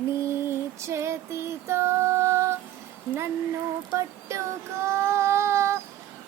నీ చేతితో నన్ను పట్టుకో,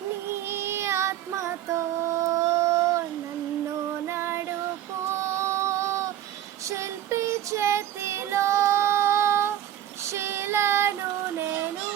నీ ఆత్మతో నన్ను నడుపు. శిల్పి చేతిలో శిలను నేను,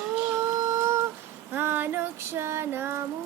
అనుక్షణము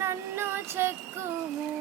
నన్ను చెక్కుము.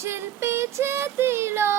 శిల్పి చేతిలో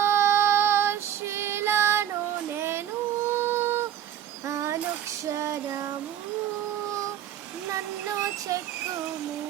శిలను నేను, అనుక్షణము నన్ను చెక్కుము.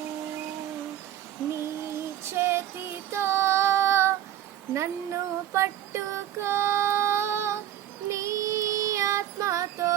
నీ చేతితో నన్ను పట్టుకో, నీ ఆత్మతో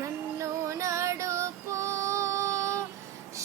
నన్ను నడుపు.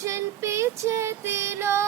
శిల్పి చేతిలో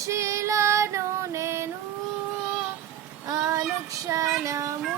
శిలను నేను, అనుక్షణము